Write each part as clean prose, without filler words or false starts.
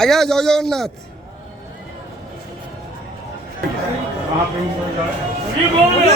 আজ্ঞা জয় জগন্নাথ।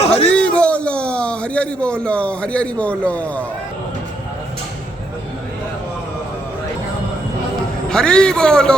হরি বল, হরি হরি বল, হরি হরি বল, হরি বল,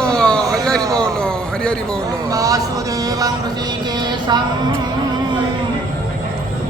হরি হরি বল, হরি হরি বল। वासुदेवं ऋषिकेशं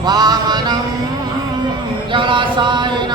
वामनं जलाशयेन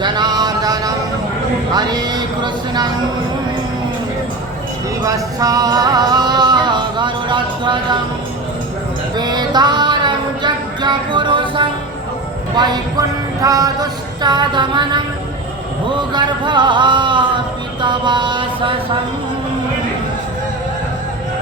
जनार्दनं हरे कृष्णं श्रीवत्सा गरुडध्वजं वेदारं यज्ञपुरुषं वैकुण्ठदुष्टदमनं भूगर्भपितवाससं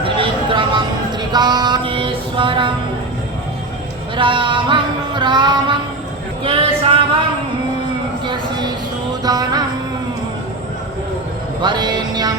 त्रिविक्रमं त्रिकामेश्वरं रामं रामं केशवं केशिसूदनं वरेण्यं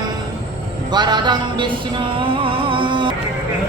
वरदं विष्णु।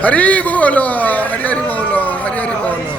हरि बोलो, हरि हरि बोलो, हरि हरि बोलो।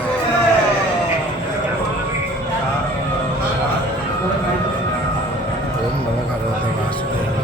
ओम नमो भगवते वासुदेवाय।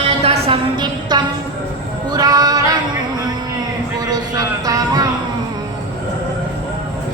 हिरण्यानेतसंदीप्तं पुराणं पुरुषोत्तमं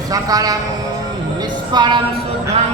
सकलं निष्फलं शुद्धं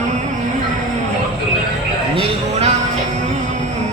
निर्गुणं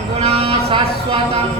गुणाशाश्वतं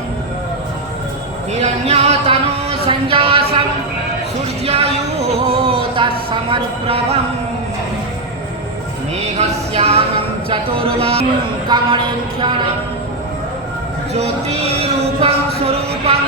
हिरण्यतनु संजासं सूर्ययूतसमर्प्रभं मेघश्यामं चतुर्भुजं कमलेक्षणं ज्योतिरूपं स्वरूपं